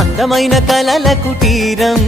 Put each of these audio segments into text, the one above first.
అందమైన కలల కుటీరం,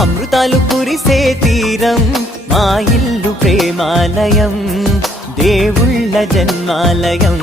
అమృతాలు కురిసే తీరం, మా ఇల్లు ప్రేమాలయం, దేవుళ్ళ జన్మాలయం.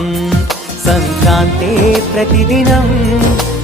సంక్రాంతే ప్రతిదినం,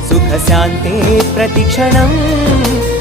సుఖశాంతే ప్రతిక్షణం,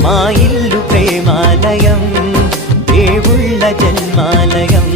మా ఇల్లు ప్రేమాలయం, దేవుళ్ళ జన్మాలయం.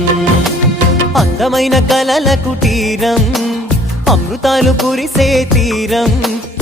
అందమైన కలల కుటీరం, అమృతాలు కురిసే తీరం,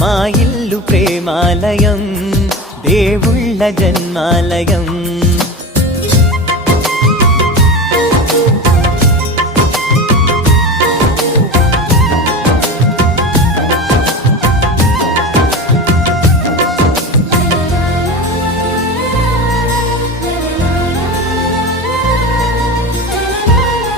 మా ఇల్లు ప్రేమాలయం, దేవుళ్ళ జన్మాలయం.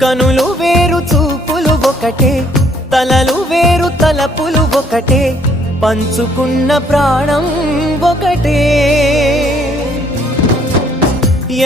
కనులు వేరు చూపులు ఒకటే, తలలు వేరు తలపులు ఒకటే, పంచుకున్న ప్రాణం ఒకటే.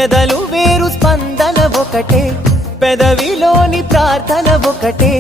ఎదలు వేరు స్పందన ఒకటే, పెదవిలోని ప్రార్థన ఒకటే,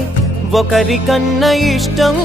ఒకరికన్నా ఇష్టం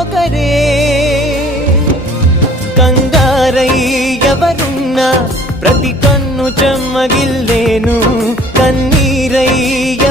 ఒకరే. కంగారై ఎవరున్నా ప్రతి కన్ను చెమ్మగిల్లేను, కన్నీరై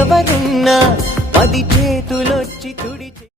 ఎవరున్నా 10 చేతులొచ్చి తుడిచే